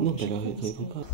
Non, elle arrêtera pas.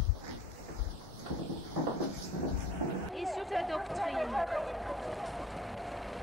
Et sur ta doctrine,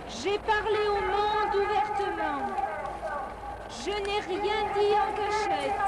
j'ai parlé au monde ouvertement. Je n'ai rien dit en cachette.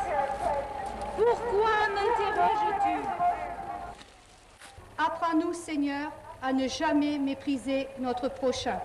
Pourquoi m'interroges-tu? Apprends-nous, Seigneur, à ne jamais mépriser notre prochain.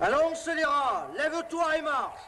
Allons, scélérat, lève-toi et marche.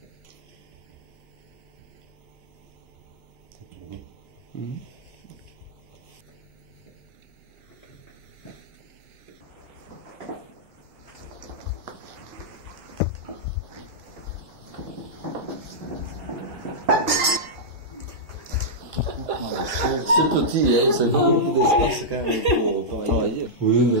C'est petit, hein, c'est pas beaucoup d'espace quand même pour travailler. Oui, mais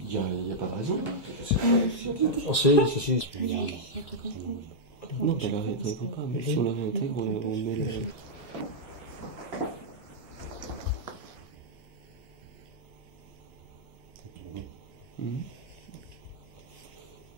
il n'y a pas de raison. Oh, si. Non, elle la réintègre pas, mais si on la réintègre, on met le...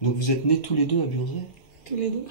Donc vous êtes nés tous les deux à Burzet? Tous les deux.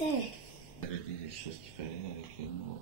Il avait dit des choses qu'il fallait avec les mots.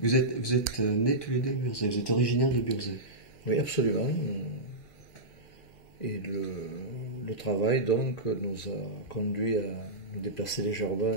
Vous êtes nés tous les deux à Burzet, vous êtes originaire de Burzet? Oui, absolument. Et le travail, donc, nous a conduit à nous déplacer légèrement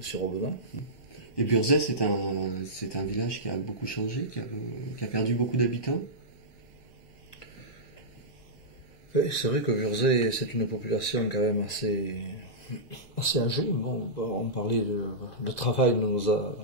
sur Aubenas. Et Burzet, c'est un village qui a beaucoup changé, qui a perdu beaucoup d'habitants? Oui, c'est vrai que Burzet, c'est une population quand même assez âgée. Bon, on parlait de travail nous a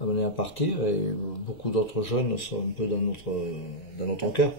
amené à partir et beaucoup d'autres jeunes sont un peu dans notre cas.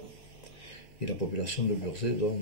Et la population de Burzet, donc,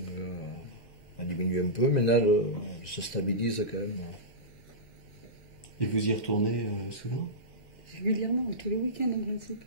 a diminué un peu, mais là, elle se stabilise quand même. Et vous y retournez souvent? Régulièrement, tous les week-ends en principe.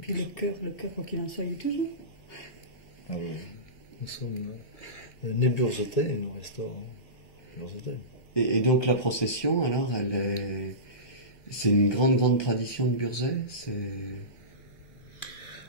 Puis le cœur, quoi qu'il en soit, il est toujours. Ah oui. Nous sommes nés burzetais et nous restons burzetais. Et donc la procession, alors, c'est une grande tradition de Burzet?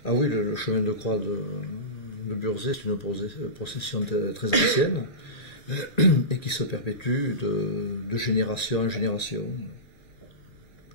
Ah oui, le chemin de croix de Burzet, c'est une procession très ancienne et qui se perpétue de génération en génération,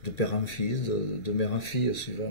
de père en fils, de mère en fille, suivant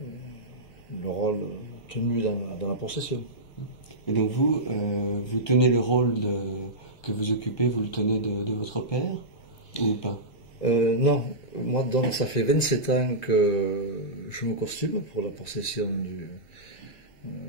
le rôle tenu dans la procession. Et donc vous tenez le rôle que vous occupez, vous le tenez de votre père ou pas? Non, moi donc ça fait 27 ans que je me costume pour la procession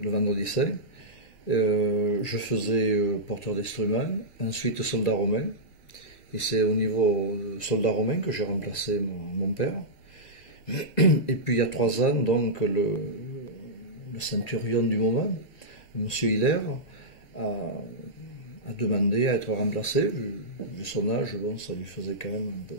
le vendredi saint. Je faisais porteur d'instruments, ensuite soldat romain, et c'est au niveau soldat romain que j'ai remplacé mon père. Et puis il y a 3 ans, donc le centurion du moment, M. Hiller, a demandé à être remplacé. Vu son âge, bon, ça lui faisait quand même un peu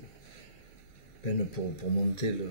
peine pour monter le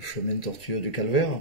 chemin tortueux du calvaire.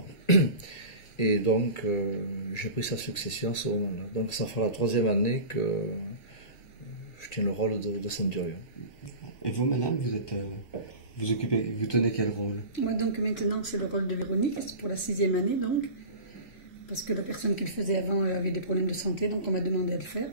Et donc, j'ai pris sa succession à ce moment-là. Donc, ça fera la 3e année que je tiens le rôle de centurion. Et vous, madame, vous tenez quel rôle? Moi, donc, maintenant, c'est le rôle de Véronique, c'est pour la 6e année, donc. Parce que la personne qui le faisait avant avait des problèmes de santé, donc on m'a demandé à le faire.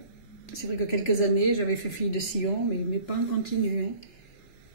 C'est vrai que quelques années, j'avais fait fille de Sion, mais pas en continu. Hein.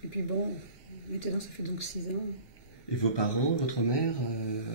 Et puis bon, maintenant, ça fait donc 6 ans. Et vos parents, votre mère,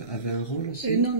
avaient un rôle aussi? Non.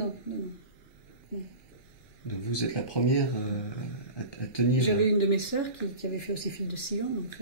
Donc vous êtes la première à tenir... J'avais une de mes sœurs qui avait fait aussi fille de Sion, donc...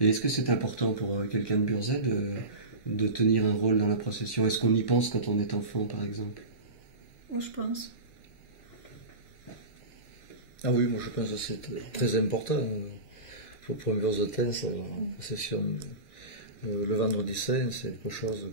Et est-ce que c'est important pour quelqu'un de Burzet de tenir un rôle dans la procession? Est-ce qu'on y pense quand on est enfant, par exemple? Oh, je pense. Ah oui, moi je pense que c'est très important. Pour un burzetain, c'est la procession. Le vendredi saint, c'est quelque chose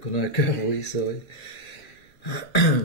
qu'on a à cœur, oui, c'est vrai.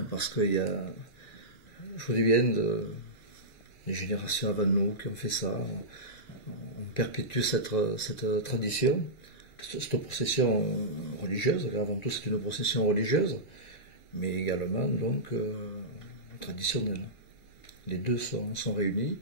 Parce qu'il y a, je vous dis bien, des générations avant nous qui ont fait ça. on perpétue cette tradition, cette procession religieuse, car avant tout c'est une procession religieuse, mais également donc traditionnelle. Les deux sont réunis.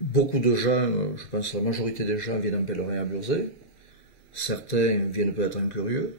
Beaucoup de gens, je pense que la majorité des gens viennent en pèlerin à Burzet. Certains viennent peut-être en curieux,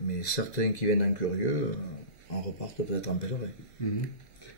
mais certains qui viennent en curieux en repartent peut-être en pèlerin.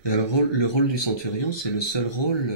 Le rôle du centurion, c'est le seul rôle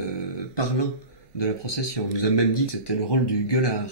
parlant de la procession. On nous a même dit que c'était le rôle du gueulard.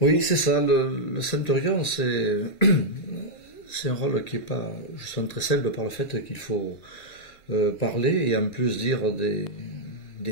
Oui, c'est ça. Le centurion, c'est un rôle qui n'est pas justement très simple par le fait qu'il faut parler et en plus dire des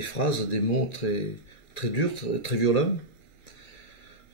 phrases, des mots très, très durs, très violents.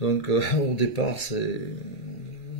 Donc au départ, c'est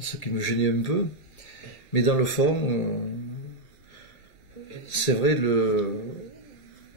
ce qui me gênait un peu. Mais dans le fond, c'est vrai,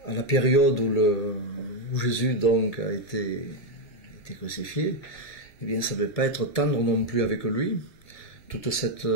à la période où Jésus donc a été crucifié, eh bien, ça ne devait pas être tendre non plus avec lui. Toute cette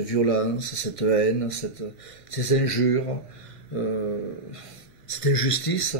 violence, cette haine, ces injures, cette injustice.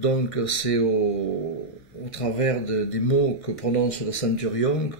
Donc c'est au travers des mots que prononce le centurion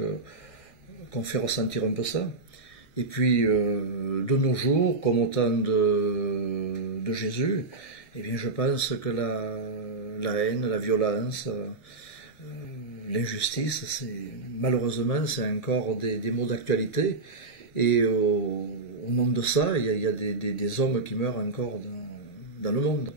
qu'on fait ressentir un peu ça. Et puis de nos jours, comme au temps de Jésus, eh bien, je pense que la haine, la violence, l'injustice, malheureusement, c'est encore des mots d'actualité. Et au nom de ça, il y a des hommes qui meurent encore dans le monde.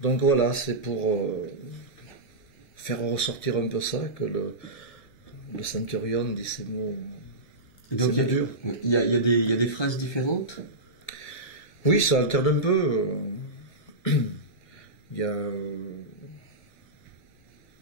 Donc voilà, c'est pour faire ressortir un peu ça que le centurion dit ces mots. Donc il y a des phrases différentes. Oui, ça alterne un peu. Il y a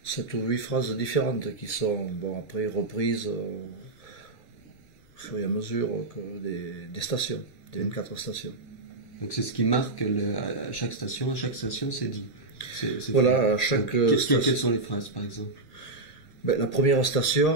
7 ou 8 phrases différentes qui sont après reprises au fur et à mesure des stations, des 24 stations. Donc c'est ce qui marque à chaque station c'est dit. Voilà, à chaque station. Quelles sont les phrases par exemple? La première station,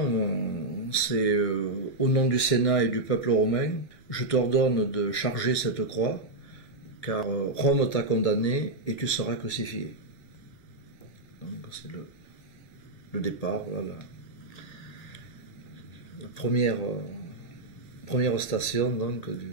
c'est au nom du Sénat et du peuple romain, je t'ordonne de charger cette croix, car Rome t'a condamné et tu seras crucifié. Donc c'est le départ, voilà, la première station donc du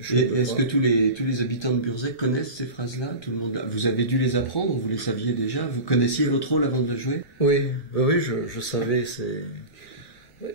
chemin de croix. Est-ce que tous les habitants de Burzet connaissent ces phrases-là? Tout le monde, vous avez dû les apprendre, vous les saviez déjà? Vous connaissiez votre rôle avant de le jouer? Oui, je savais.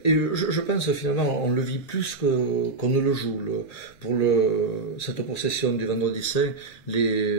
Et je pense finalement on le vit plus qu'on ne le joue. Cette procession du Vendredi Saint, les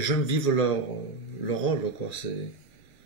gens vivent leur rôle, quoi.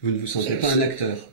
Vous ne vous sentez pas un acteur?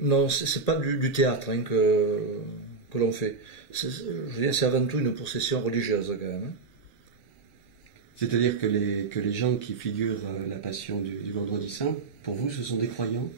Non, c'est pas du théâtre que l'on fait. C'est avant tout une procession religieuse quand même. C'est-à-dire que les gens qui figurent la Passion du Vendredi Saint, pour vous, ce sont des croyants?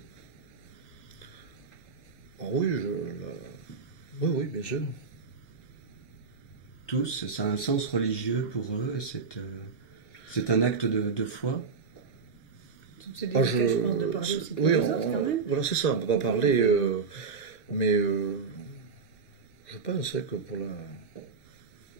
Oui, oui, bien sûr. Tous, ça a un sens religieux pour eux, c'est un acte de foi? C'est des je pense de parler aussi pour les autres, quand même. Voilà, c'est ça, on ne peut pas parler, mais je pense que pour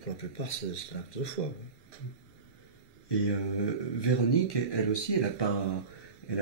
la plupart, c'est un acte de foi. Et Véronique, elle aussi, elle n'a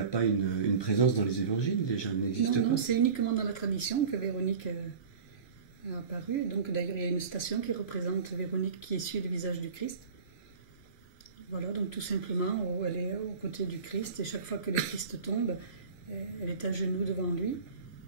pas une présence dans les évangiles, déjà, elle n'existe pas. Non, c'est uniquement dans la tradition que Véronique a apparu. Donc d'ailleurs, il y a une station qui représente Véronique qui essuie le visage du Christ. Voilà, donc tout simplement, elle est aux côtés du Christ, et chaque fois que le Christ tombe, elle est à genoux devant lui.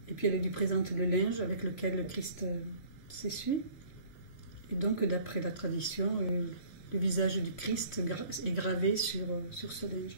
Et puis elle lui présente le linge avec lequel le Christ s'essuie. Et donc, d'après la tradition, le visage du Christ est gravé sur ce linge.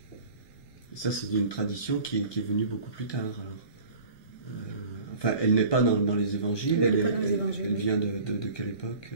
Et ça, c'est une tradition qui est venue beaucoup plus tard, alors. Enfin, elle n'est pas dans les évangiles, elle vient de quelle époque?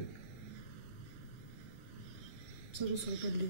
Ça, je ne saurais pas le dire.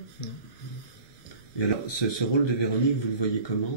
Et alors, ce rôle de Véronique, vous le voyez comment?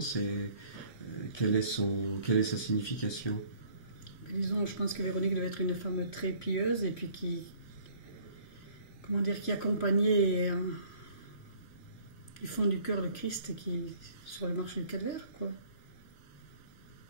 Quelle est sa signification? Disons, je pense que Véronique devait être une femme très pieuse et puis qui accompagnait du fond du cœur le Christ sur le marché du calvaire, quoi.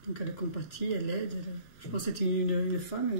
Donc elle a compati, elle aide. Je pense que c'était une femme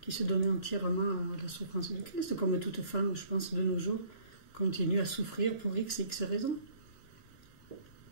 qui se donnait entièrement à la souffrance du Christ, comme toute femme, je pense, de nos jours, continuent à souffrir pour X raisons.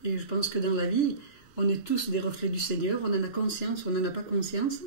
Et je pense que dans la vie, on est tous des reflets du Seigneur, on en a conscience ou on n'en a pas conscience.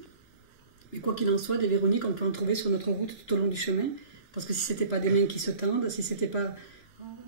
Mais quoi qu'il en soit, des Véroniques, on peut en trouver sur notre route tout au long du chemin. Parce que si ce n'était pas des mains qui se tendent, si c'était pas...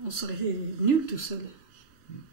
on serait nuls tout seul.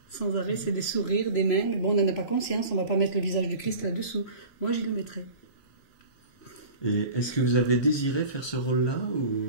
Sans arrêt, c'est des sourires, des mains. Mais bon, on n'en a pas conscience, on ne va pas mettre le visage du Christ là-dessous. Moi, j'y le mettrais. Et est-ce que vous avez désiré faire ce rôle-là ou...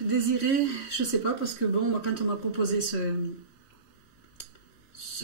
Désirer, je ne sais pas, parce que bon, moi, quand on m'a proposé ce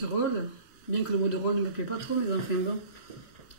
rôle, bien que le mot de rôle ne me plaît pas trop, mais enfin bon,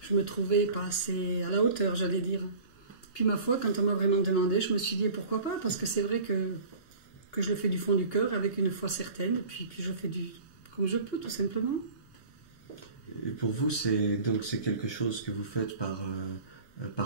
je me trouvais pas assez à la hauteur, j'allais dire. Puis ma foi, quand on m'a vraiment demandé, je me suis dit pourquoi pas, parce que c'est vrai que je le fais du fond du cœur, avec une foi certaine, puis je fais comme je peux, tout simplement. Et pour vous, c'est quelque chose que vous faites par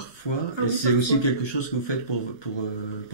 foi, ah, et oui, c'est aussi quelque chose que vous faites pour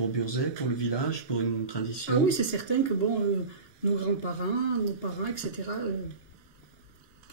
Burzet, pour le village, pour une tradition. Ah oui, c'est certain que bon, nos grands-parents, nos parents, etc.,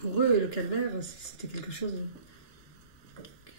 pour eux, le calvaire, c'était quelque chose...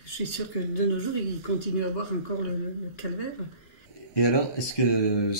Je suis sûre que de nos jours, ils continuent à voir encore le calvaire. Et alors, est-ce que...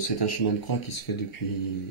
c'est un chemin de croix qui se fait depuis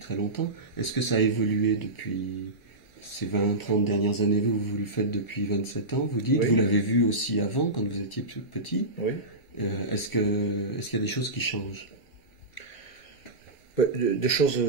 très longtemps. Est-ce que ça a évolué depuis ces 20-30 dernières années? Vous le faites depuis 27 ans, vous dites. Oui. Vous l'avez vu aussi avant, quand vous étiez petit. Oui. Est-ce qu'il y a des choses qui changent? Des choses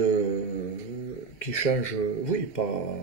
qui changent, oui, par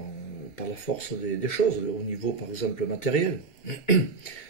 la force des choses, au niveau par exemple matériel.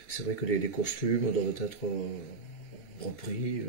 C'est vrai que les costumes doivent être repris.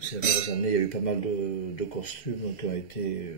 Ces dernières années, il y a eu pas mal de costumes qui ont été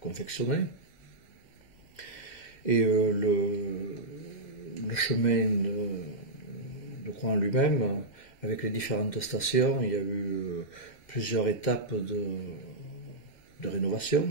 confectionnés. Et le chemin de croix en lui-même, avec les différentes stations, il y a eu plusieurs étapes de rénovation.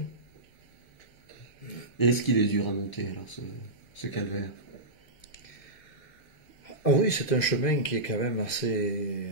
Et est-ce qu'il est dur à monter, alors, ce calvaire? Ah oui, c'est un chemin qui est quand même assez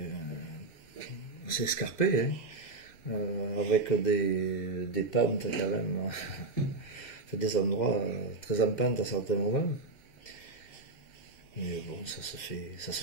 escarpé, hein, avec des pentes quand même, des endroits très en pente à certains moments. Mais bon, ça se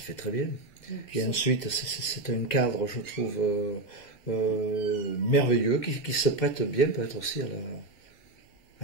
fait très bien. Et ensuite, c'est un cadre, je trouve, merveilleux, qui se prête bien peut-être aussi à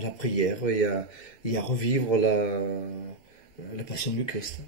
la prière et à revivre la passion du Christ.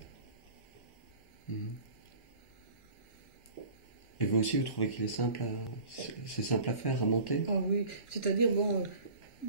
Et vous aussi, vous trouvez qu'il est simple à faire, à monter? Ah oui, c'est-à-dire, bon,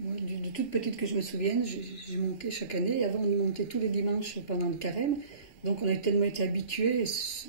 moi, de toute petite que je me souvienne, j'ai monté chaque année. Et avant, on y montait tous les dimanches pendant le carême. Donc on a tellement été habitués, et ce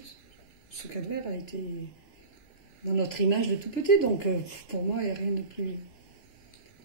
calvaire a été dans notre image de tout petit. Donc pour moi, il n'y a rien de plus...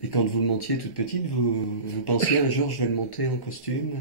Et quand vous le montiez toute petite, vous pensiez un jour, je vais le monter en costume?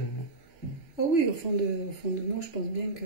Ah oui, au fond de moi, je pense bien que...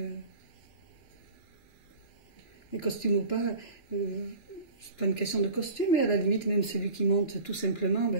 Les costumes ou pas, c'est pas une question de costume, mais à la limite, même celui qui monte tout simplement,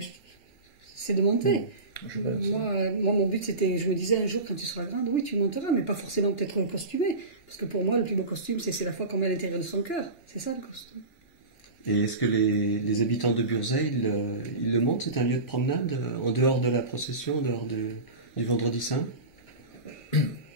c'est de monter. Moi, mon but, c'était, je me disais un jour, quand tu seras grande, oui, tu monteras, mais pas forcément peut-être costumé. Parce que pour moi, le plus beau costume, c'est la foi qu'on met à l'intérieur de son cœur. C'est ça, le costume. Et est-ce que les habitants de Burzet, ils le montent? C'est un lieu de promenade, en dehors de la procession, en dehors du Vendredi Saint?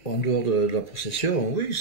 En dehors de la procession, oui,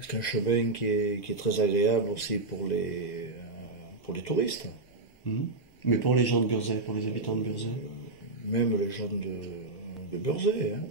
c'est un chemin qui est très agréable aussi pour les touristes. Mais pour les gens de Burzet, pour les habitants de Burzet? Même les gens de Burzet. Hein.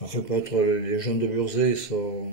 Enfin, peut-être les gens de Burzet sont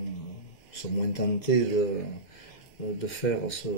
moins tentés de faire ce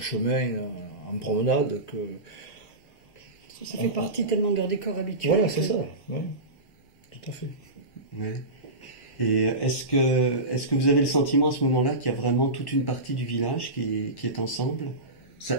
chemin en promenade que... Ça fait partie tellement de leur décor habituel. Voilà, c'est ça, oui, tout à fait. Ouais. Et est-ce que vous avez le sentiment à ce moment-là qu'il y a vraiment toute une partie du village qui est ensemble?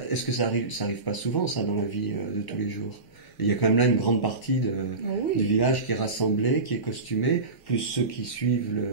Est-ce que ça arrive pas souvent, ça, dans la vie de tous les jours? Et il y a quand même là une grande partie du village qui est rassemblée, qui est costumée, plus ceux qui suivent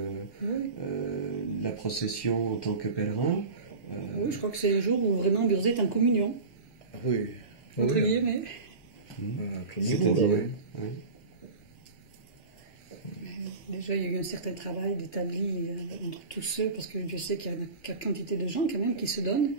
la procession en tant que pèlerins. Oui, je crois que c'est le jour où vraiment Burzet est en communion. Oui. Entre guillemets. C'est-à-dire, oui. Déjà, il y a eu un certain travail d'établi entre tous ceux, parce que je sais qu'il y a une quantité de gens quand même qui se donnent.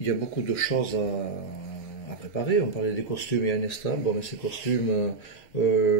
Il y a beaucoup de choses à préparer. On parlait des costumes et un estable. Bon, mais ces costumes,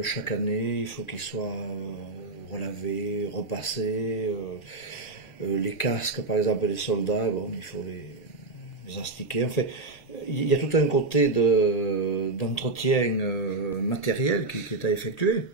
chaque année, il faut qu'ils soient relavés, repassés. les casques, par exemple, des soldats, bon, il faut les astiquer. Enfin, il y a tout un côté d'entretien matériel qui est à effectuer.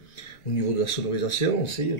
Au niveau de la sonorisation aussi,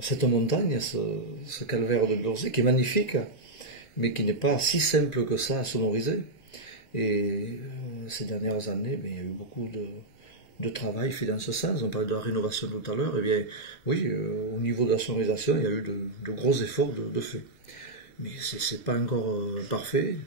cette montagne, ce calvaire de Burzet, qui est magnifique, mais qui n'est pas si simple que ça à sonoriser. Et ces dernières années, il y a eu beaucoup de travail fait dans ce sens. On parlait de la rénovation tout à l'heure. Eh bien, oui, au niveau de la sonorisation, il y a eu de gros efforts de fait. Mais c'est pas encore parfait.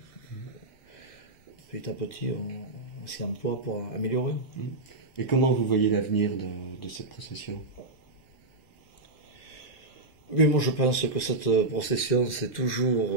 Petit à petit, on s'y emploie pour améliorer. Et comment vous voyez l'avenir de cette procession? Mais moi, je pense que cette procession, c'est toujours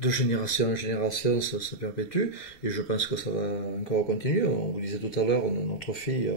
de génération en génération, ça se perpétue, et je pense que ça va encore continuer. On vous disait tout à l'heure, notre fille,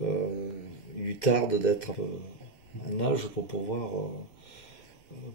il lui tarde d'être en âge pour pouvoir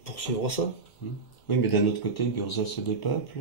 poursuivre ça. Oui, mais d'un autre côté, Burzet se dépeuple.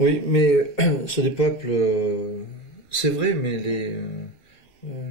Oui, mais se dépeuple, c'est vrai, mais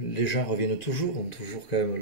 les gens reviennent toujours, ont toujours quand même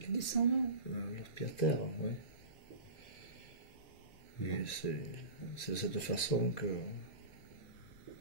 Les descendants. leur pied à terre. Oui. Mais c'est de cette façon que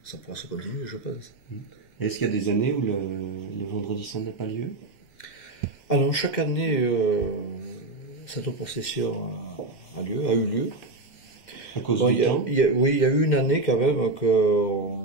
ça pourra se continuer, je pense. Est-ce qu'il y a des années où le vendredi saint n'a pas lieu? Alors, chaque année, cette procession a eu lieu. À cause Bon, du temps? oui, il y a eu une année quand même qu'on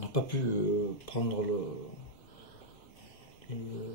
n'a pas pu prendre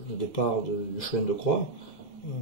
le départ du chemin de croix,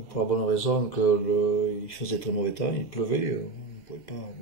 pour la bonne raison qu'il faisait très mauvais temps, il pleuvait, on ne pouvait pas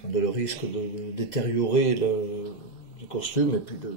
prendre le risque de détériorer le costume et puis de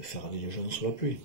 faire la diligence sous la pluie.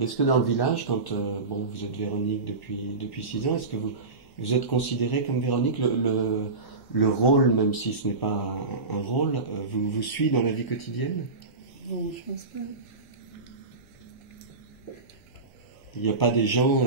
Est-ce que dans le village, quand vous êtes Véronique depuis 6 ans, est-ce que vous êtes considérée comme Véronique, le rôle, même si ce n'est pas un rôle, vous suit dans la vie quotidienne? Non, je pense pas. Il n'y a pas des gens...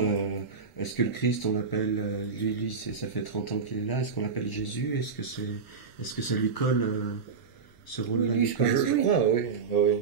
est-ce que le Christ, on l'appelle... lui ça fait 30 ans qu'il est là. Est-ce qu'on l'appelle Jésus? Est-ce que ça lui colle ce rôle-là? Oui, Je crois, oui. Oui.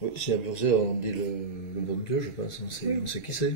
Oui, si à Burzet on dit le bon Dieu, je pense, on sait qui c'est.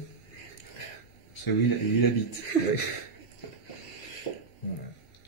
Parce que lui, il habite. Oui.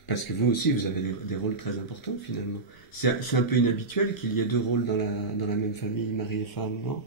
Parce que vous aussi, vous avez des rôles très importants, finalement. C'est un peu inhabituel qu'il y ait 2 rôles dans la même famille, mari et femme, non?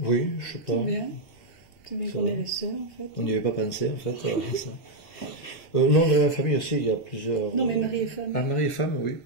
Oui, je sais pas. C'est bien. C'est bien qu'on ait les sœurs, en fait. On n'y avait pas pensé, en fait. Ça. Non, dans la famille aussi, il y a plusieurs... Non, mais mari et femme. Ah, mari et femme, oui.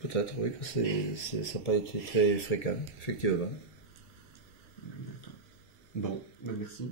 Peut-être, oui, que ça n'a pas été très fréquent, effectivement. Bon, merci.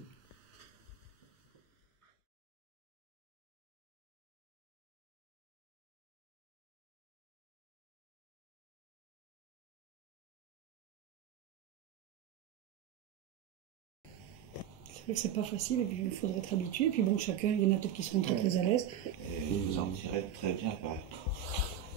C'est pas facile, et puis il faudrait être habitué. Et puis bon, chacun, il y en a peut-être qui seront très à l'aise. Et vous en tirez très bien, par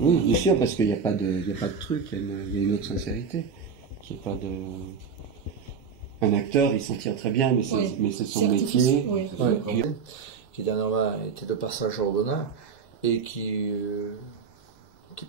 Oui, bien sûr, parce qu'il n'y a pas de truc, il y a une autre sincérité. Qu'il n'y ait pas de... Un acteur, il s'en tire très bien, mais c'est son métier. Oui. Qui dernièrement était de passage à Ordonnans et qui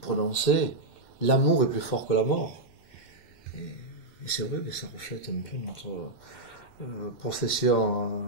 prononçait « L'amour est plus fort que la mort ». Et c'est vrai, mais ça reflète un peu notre procession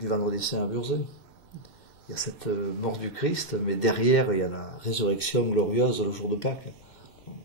du Vendredi Saint à Burzet. Il y a cette mort du Christ, mais derrière, il y a la résurrection glorieuse le jour de Pâques. Donc,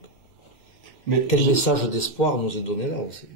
mais quel message d'espoir nous est donné là aussi.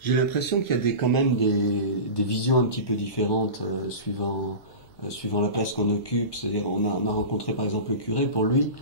J'ai l'impression qu'il y a quand même des visions un petit peu différentes suivant la place qu'on occupe. C'est-à-dire, on a rencontré par exemple le curé. Pour lui,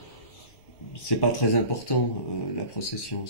c'est pas très important la procession.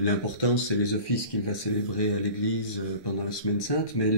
L'important, c'est les offices qu'il va célébrer à l'église pendant la Semaine Sainte, mais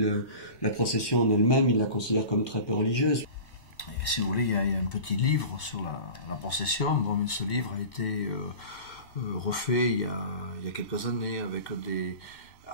la procession en elle-même, il la considère comme très peu religieuse. Et si vous voulez, il y a un petit livre sur la procession. Bon, mais ce livre a été refait il y a quelques années,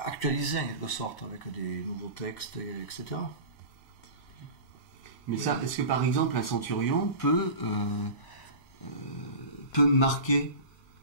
actualisé en quelque sorte, avec des nouveaux textes, etc. Mais ça, est-ce que par exemple un centurion peut marquer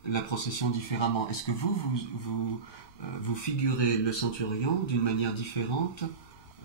la procession différemment? Est-ce que vous figurez le centurion d'une manière différente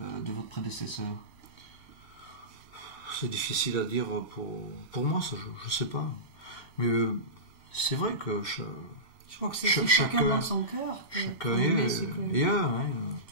de votre prédécesseur? C'est difficile à dire pour moi, ça, je ne sais pas. Mais c'est vrai que Je crois que c'est chacun dans son cœur. Chacun est un.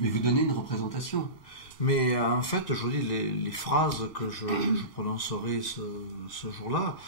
Mais vous donnez une représentation. Mais en fait, je dis, les phrases que je prononcerai ce jour-là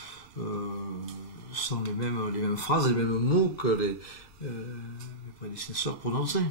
sont les mêmes phrases, les mêmes mots que les prédécesseurs prononçaient.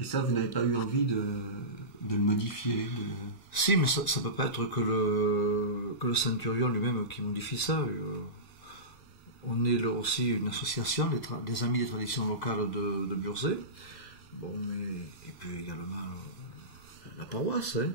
Et ça, vous n'avez pas eu envie de le modifier Si, mais ça ne peut pas être que le centurion lui-même qui modifie ça. On est aussi une association, des amis des traditions locales de Burzet. Bon, et puis également la paroisse. Hein.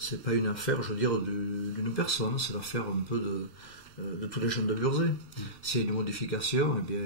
C'est pas une affaire, je veux dire, d'une personne, c'est l'affaire un peu de tous les jeunes de Burzet. S'il y a une modification, eh bien,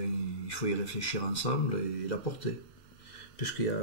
il faut y réfléchir ensemble et la porter. Puisqu'il y a...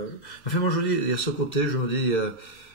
Enfin, moi, je dis, il y a ce côté, je me dis,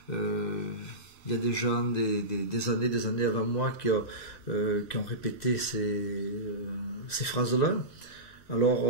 il y a des gens, des années avant moi qui ont répété ces phrases-là. Alors,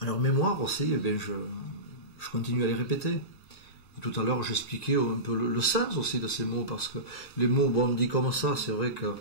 à leur mémoire aussi, eh bien, je continue à les répéter. Et tout à l'heure, j'expliquais un peu le sens aussi de ces mots, parce que les mots, bon, dit comme ça, c'est vrai que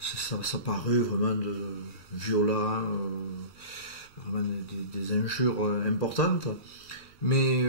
ça paraît vraiment violent, vraiment des injures importantes, mais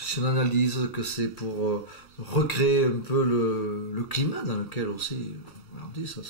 si on analyse que c'est pour recréer un peu le climat dans lequel aussi, on dit, ça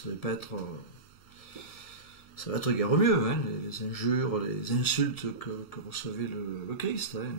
va être guère mieux, hein, les injures, les insultes que recevait le Christ. Hein.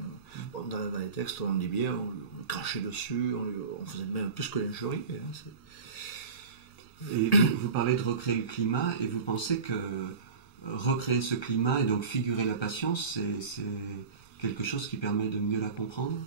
Bon, dans les textes, on dit bien, on crachait dessus, on faisait même plus que l'injurie. Hein, et vous parlez de recréer le climat, et vous pensez que recréer ce climat et donc figurer la passion, c'est quelque chose qui permet de mieux la comprendre?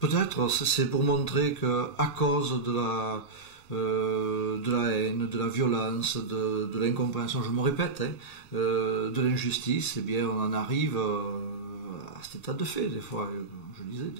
Peut-être, c'est pour montrer qu'à cause de la haine, de la violence, de l'incompréhension, je me répète, hein, de l'injustice, eh bien, on en arrive à cet état de fait. Des fois, je disais,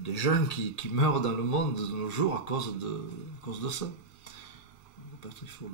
des gens qui meurent dans le monde de nos jours à cause de ça. Peut-être il faut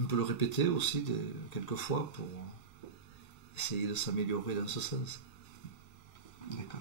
un peu le répéter aussi quelquefois pour essayer de s'améliorer dans ce sens. D'accord.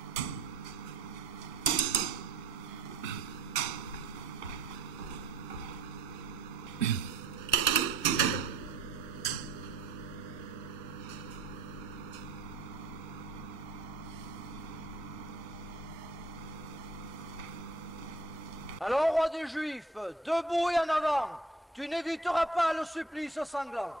Alors, roi des Juifs, debout et en avant, tu n'éviteras pas le supplice sanglant.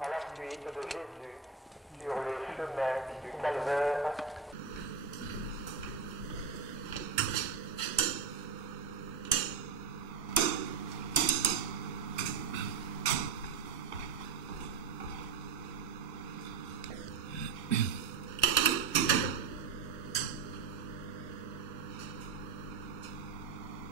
À la suite de Jésus.